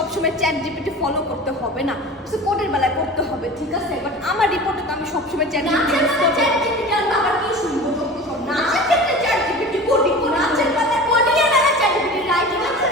সবসময় chat GPT follow করতে হবে না, কোডের বেলায় করতে হবে, ঠিক আছে? বাট আমার রিপোর্টে তো আমি সবসময় চ্যাট জিপিটি ইউজ করব। চ্যাট জিপিটি আর আবার কি শুনবো? নাচের ক্ষেত্রে চ্যাট জিপিটি কোডিং, নাচের বেলায় কোডিং এর বেলায় চ্যাট জিপিটি রাইটিং আছে।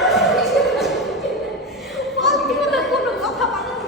ফালতু কথা কোনো কথা বলে না।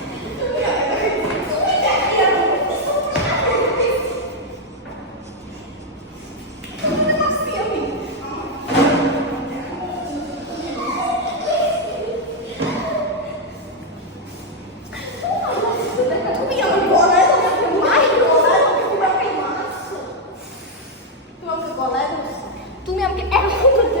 তুমি আমাকে এরকম করতে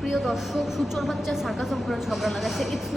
প্রিয় দর্শক, সুচর বাচ্চা সার্কাসম করার ঝগড়া লাগাচ্ছে। It's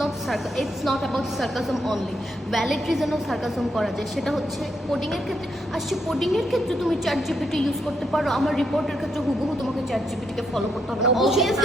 not about sarcasm only, valid রিজনও সার্কাসম করা যায়। সেটা হচ্ছে কোডিংয়ের ক্ষেত্রে আসছে। কোডিংয়ের ক্ষেত্রে তুমি চ্যাট জিপিটি ইউজ করতে পারো, আমার রিপোর্টের ক্ষেত্রে হুবহু তোমাকে চ্যাট জিপিটিকে ফলো করতে হবে না।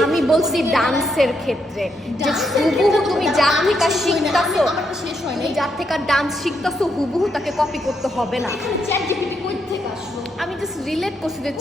আমি বলছি ডান্সের ক্ষেত্রে যে হুবহু তুমি যার থেকে শিখতাছো, আমারটা শেষ হয় নাই। যার থেকে ডান্স শিখতাছো হুবহু তাকে কপি করতে হবে না। চ্যাট জিপিটি কই থেকে আসলো? আমি জাস্ট রিলেট করছি যে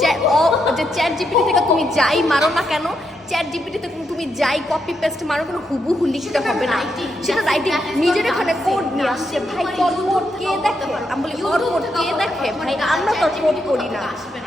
চ্যাট জিপিটি থেকে তুমি যাই মারো না কেন, চ্যাট জিপিটিতে তুমি যাই কপি পেস্ট মারো কেন, হুবহু লিখতে হবে না। সেটা রাইটিং নিজের এখানে কোড নিয়ে আসছে। ভাই তোর কোড কে দেখে? আমি বলি ওর কোড কে দেখে? ভাই আমরা তোর কোড করি না,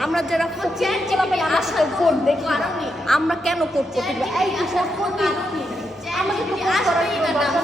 আমরা যারা চ্যাট জিপিটি আসলে কোড দেখি না। আমরা কেন কোড করতে দিব?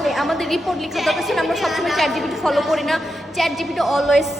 এই আমাদের রিপোর্ট লেখা দরকার ছিল। আমরা সবসময় চ্যাট জিপিটি ফলো করি না। চ্যাট জিপিটি অলওয়েজ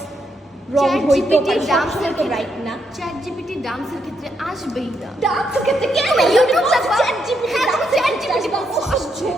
রং হইতে পারে, ডান্সের তো রাইট না। চ্যাট জিপিটি ডান্সের ক্ষেত্রে আসবেই না। ডান্সের ক্ষেত্রে কেন ইউটিউব চ্যাট জিপিটি আসছে?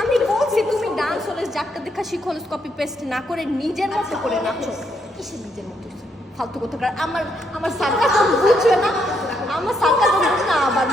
আমি বলছি তুমি ডান্স হলে যাকে দেখা শিখো, কপি পেস্ট না করে নিজের মতো করে নাচো। কিসের নিজের মতো? ফালতু কথা। আমার সার্কাসম বুঝবে না, আমার সার্কাসম বুঝবে না। আবার